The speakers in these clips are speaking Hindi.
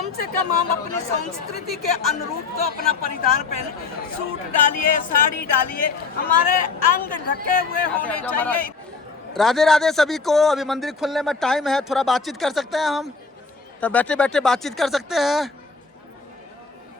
कम से कम हम अपनी संस्कृति के अनुरूप तो अपना परिधान पहने, सूट डालिए, साड़ी डालिए, हमारे अंग ढके हुए होने चाहिए। राधे राधे सभी को। अभी मंदिर खुलने में टाइम है, थोड़ा बातचीत कर सकते हैं हम, तो बैठे बैठे बातचीत कर सकते हैं।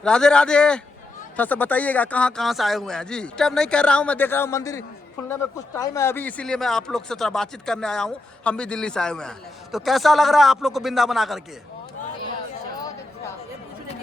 राधे राधे। थोड़ा सा बताइएगा कहाँ कहाँ से आए हुए हैं जी। टाइम नहीं कर रहा हूँ, मैं देख रहा हूँ मंदिर खुलने में कुछ टाइम है अभी, इसीलिए मैं आप लोग से थोड़ा बातचीत करने आया हूँ। हम भी दिल्ली से आए हुए हैं, तो कैसा लग रहा है आप लोग को वृंदावन आकर के?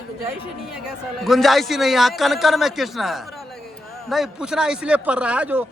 गुंजाइश ही नहीं है, कण कण में कृष्ण है। नहीं, पूछना इसलिए पड़ रहा है, जो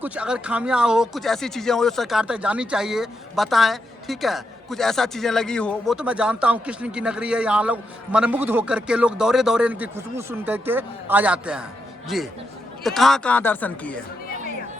कुछ अगर खामियां हो, कुछ ऐसी चीजें हो जो सरकार तक जानी चाहिए, बताएं, ठीक है। कुछ ऐसा चीजें लगी हो, वो तो मैं जानता हूँ, कृष्ण की नगरी है, यहाँ लोग मनमुग्ध होकर के लोग दौरे दौरे इनकी खुशबू सुन करके आ जाते हैं जी। तो कहाँ कहाँ दर्शन किए?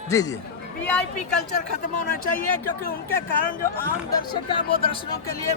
जी जी। वीआईपी कल्चर खत्म होना चाहिए, क्योंकि उनके कारण जो आम दर्शक है वो दर्शनों के लिए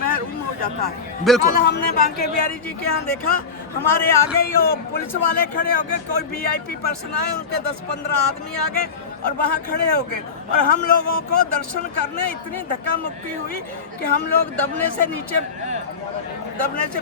महरूम हो जाता है। बिल्कुल। कल हमने बांके बिहारी जी के यहाँ देखा, हमारे आगे ही वो पुलिस वाले खड़े हो गए, कोई वीआईपी पर्सन आए, उनके 10-15 आदमी आ गए और वहाँ खड़े हो गए, और हम लोगों को दर्शन करने इतनी धक्का मुक्की हुई कि हम लोग दबने से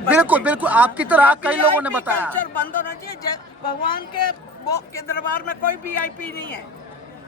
बिल्कुल बिल्कुल, आपकी तरह कई लोगों ने बताया। कल्चर बंद होना चाहिए। भगवान के दरबार में कोई वीआईपी नहीं है।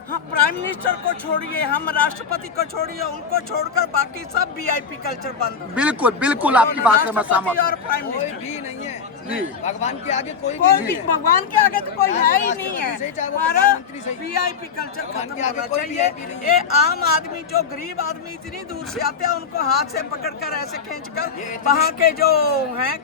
हम प्राइम मिनिस्टर को छोड़िए, हम राष्ट्रपति को छोड़िए, उनको छोड़कर बाकी सब वीआईपी कल्चर बंद हो। बिल्कुल बिल्कुल, आपकी बात से मैं सहमत और प्राइम मिनिस्टर भी नहीं है जी। भगवान के आगे कोई भी भगवान के आगे तो कोई है ही नहीं है। हमारा वीआईपी कल्चर खत्म होना चाहिए। ये आम आदमी, जो गरीब आदमी इतनी दूर से आते हैं, उनको हाथ से पकड़कर ऐसे खींचकर वहाँ के जो हैं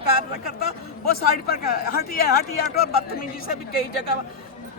कार्यकर्ता वो साइड पर हटिए हटिए हटो, बदतमीजी से भी कई जगह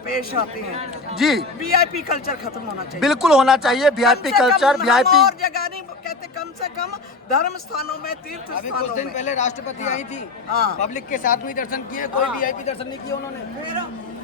पेश आते हैं जी। वीआईपी कल्चर खत्म होना चाहिए, बिल्कुल होना चाहिए वीआईपी कल्चर। वीआईपी और जगह नहीं कहते, कम से कम धर्म स्थानों में, तीर्थ अभी स्थानों कुछ दिन में। पहले राष्ट्रपति आई थी, हाँ। पब्लिक के साथ में दर्शन किए, कोई वीआईपी दर्शन नहीं किया उन्होंने।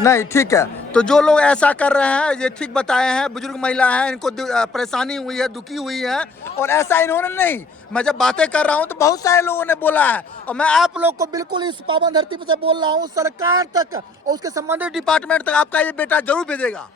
नहीं, ठीक है। तो जो लोग ऐसा कर रहे हैं, ये ठीक बताए हैं, बुजुर्ग महिला हैं, इनको परेशानी हुई है, दुखी हुई है, और ऐसा इन्होंने नहीं, मैं जब बातें कर रहा हूं तो बहुत सारे लोगों ने बोला है, और मैं आप लोग को बिल्कुल इस पावन धरती पर से बोल रहा हूं, सरकार तक और उसके संबंधित डिपार्टमेंट तक आपका ये बेटा जरूर भेजेगा,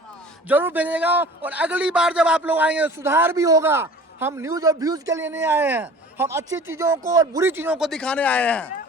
जरूर भेजेगा। और अगली बार जब आप लोग आएंगे सुधार भी होगा। हम न्यूज और व्यूज के लिए नहीं आए हैं, हम अच्छी चीजों को और बुरी चीजों को दिखाने आए हैं।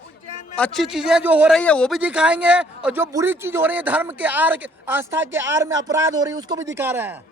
अच्छी चीजें जो हो रही है वो भी दिखाएंगे, और जो बुरी चीज हो रही है, धर्म के आर, आस्था के आर में अपराध हो रही है, उसको भी दिखा रहे हैं,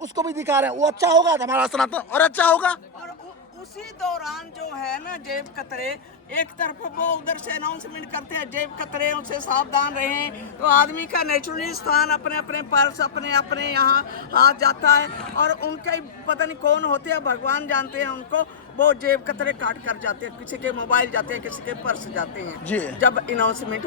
उसको भी दिखा रहे हैं। वो अच्छा होगा तो हमारा सनातन और अच्छा होगा। और उसी दौरान जो है ना, जेब कतरे, एक तरफ वो उधर से अनाउंसमेंट करते हैं जेब कतरे, उनसे सावधान रहें, तो आदमी का नेचुरली स्थान अपने अपने पर्स, अपने अपने यहाँ हाथ जाता है, और उनके पता नहीं कौन होते हैं, भगवान जानते हैं उनको, वो जेब कतरे काट कर जाते हैं, किसी के मोबाइल जाते हैं, किसी के पर्स जाते हैं जी। जब अनाउंसमेंट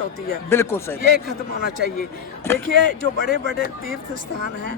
होती है। बिल्कुल सही, ये खत्म होना चाहिए। देखिए, जो बड़े बड़े तीर्थ स्थान हैं,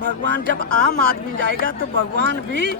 भगवान जब आम आदमी जाएगा तो भगवान भी,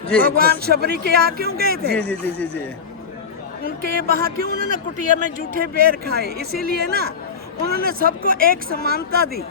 भगवान शबरी के यहाँ क्यों गए थे? जी जी जी जी। उनके वहाँ क्यों उन्होंने कुटिया में जूठे बेर खाए? इसीलिए ना, उन्होंने सबको एक समानता दी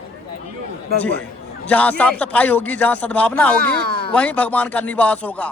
भगवान। जहाँ साफ सफाई होगी, जहाँ सद्भावना होगी, वहीं भगवान का निवास होगा।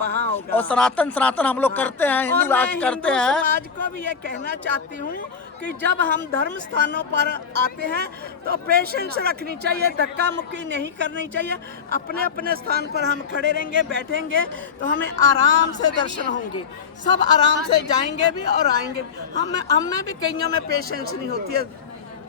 और सनातन हम लोग करते हैं, हिंदू राष्ट्र करते हैं। समाज को भी ये कहना चाहती हूँ कि जब हम धर्म स्थानों पर आते हैं तो पेशेंस रखनी चाहिए, धक्का मुक्की नहीं करनी चाहिए। अपने अपने स्थान पर हम खड़े रहेंगे, बैठेंगे, तो हमें आराम से दर्शन होंगे, सब आराम से जाएंगे भी और आएंगे भी। हमें भी कईयों में पेशेंस नहीं होती है,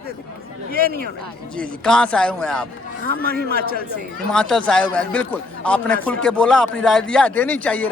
ये नहीं होना चाहिए। जी जी। कहाँ से आए हुए हैं आप? हम हिमाचल से। हिमाचल से आए हुए हैं। बिल्कुल, आपने खुल के बोला, अपनी राय दिया, देनी चाहिए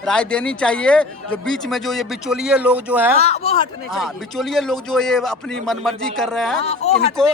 राय देनी चाहिए। जो बीच में जो ये बिचौलिए लोग जो है, वो हटने चाहिए। बिचौलिए लोग जो ये अपनी मनमर्जी कर रहे हैं,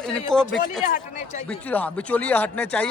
इनको बिचौलिए हटने चाहिए।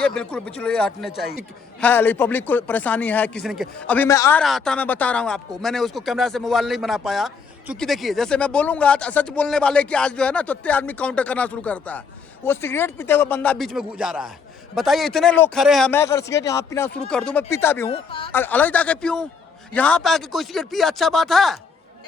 बिल्कुल बिचौलिए हटने चाहिए। है पब्लिक को परेशानी है किसी ने। अभी मैं आ रहा था, मैं बता रहा हूँ आपको, मैंने उसको कैमरा से मोबाइल नहीं बना पाया, क्योंकि देखिए, जैसे मैं बोलूंगा सच बोलने वाले की आज जो है ना, तो आदमी काउंटर करना शुरू करता है। वो सिगरेट पीते हुए बंदा बीच में जा रहा है, बताइए, इतने लोग खड़े हैं, मैं अगर सिगरेट यहाँ पीना शुरू कर दूं, मैं पीता भी हूँ, अलग जाके पीऊँ, यहाँ पे आके कोई सिगरेट पिए, अच्छा बात है?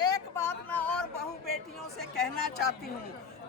एक बात मैं और बहू बेटियों से कहना चाहती हूँ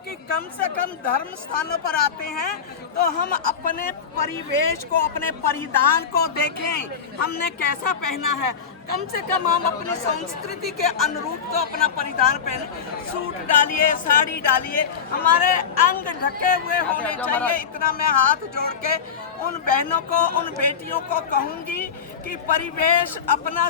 कि कम से कम धर्म स्थानों पर आते हैं तो हम अपने परिवेश को, अपने परिधान को देखें, हमने कैसा पहना है। कम से कम हम अपनी संस्कृति के अनुरूप तो अपना परिधान पहने, सूट डालिए, साड़ी डालिए, हमारे अंग ढके हुए होने चाहिए। इतना मैं हाथ जोड़ के उन बहनों को, उन बेटियों को कहूंगी कि परिवेश अपना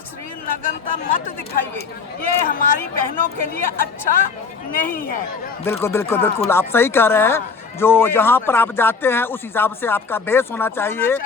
शरीर नग्नता मत दिखाइए, ये हमारी बहनों के लिए अच्छा नहीं है। बिल्कुल बिल्कुल बिल्कुल, आप सही कह रहे हैं। जो जहाँ पर आप जाते हैं उस हिसाब से आपका भेष होना चाहिए।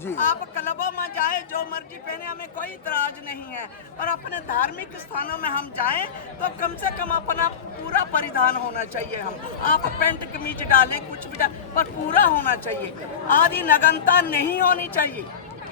जी, आप क्लबों में जाए, जो मर्जी पहने, हमें कोई इतराज नहीं है, और अपने धार्मिक स्थानों में हम जाएं तो कम से कम अपना पूरा परिधान होना चाहिए। हम आप पेंट कमीज डालें, कुछ भी डालें, पर पूरा होना चाहिए। आदि नग्नता नहीं होनी चाहिए,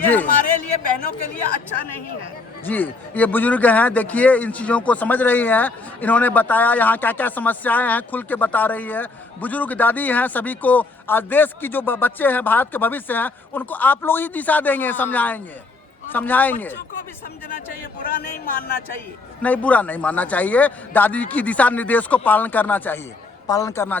ये हमारे लिए, बहनों के लिए अच्छा नहीं है। जी, ये बुजुर्ग हैं, देखिए इन चीज़ों को समझ रही हैं। इन्होंने बताया यहाँ क्या क्या समस्याएं हैं, खुल के बता रही है। बुजुर्ग दादी हैं, सभी को आज देश की जो बच्चे हैं, भारत के भविष्य हैं, उनको आप लोग ही दिशा देंगे, समझाएंगे। बच्चों को भी समझना चाहिए, बुरा नहीं मानना चाहिए। नहीं, बुरा नहीं मानना चाहिए। दादी की दिशा निर्देश को पालन करना चाहिए, पालन करना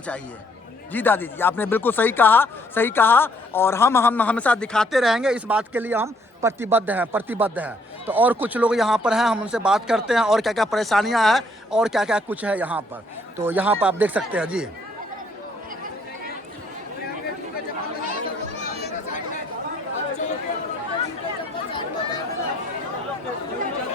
चाहिए। जी दादी जी, आपने बिल्कुल सही कहा, सही कहा। और हम हमेशा दिखाते रहेंगे, इस बात के लिए हम प्रतिबद्ध हैं। तो और कुछ लोग यहाँ पर हैं, हम उनसे बात करते हैं और क्या क्या परेशानियाँ हैं और क्या क्या कुछ है यहाँ पर। तो यहाँ पर आप देख सकते हैं। जी,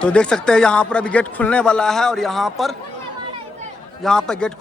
तो देख सकते हैं यहाँ पर अभी गेट खुलने वाला है, और यहाँ पर गेट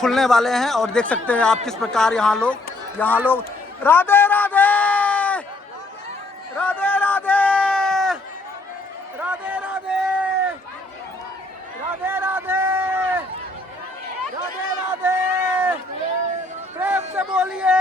खुलने वाले हैं। और देख सकते हैं आप किस प्रकार यहाँ लोग राधे राधे राधे राधे राधे राधे राधे राधे राधे राधे, प्रेम से बोलिए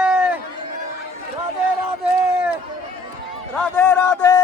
राधे राधे राधे राधे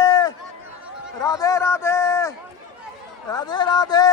राधे राधे राधे राधे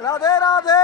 राधे राधे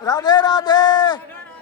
राधे राधे।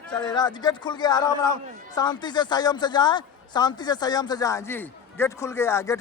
चलिए, गेट खुल गया, आराम आराम, शांति से संयम से जाएं, शांति से संयम से जाएं। जी, गेट खुल गया जी,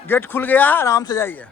गेट खुल गया, आराम से जाइए।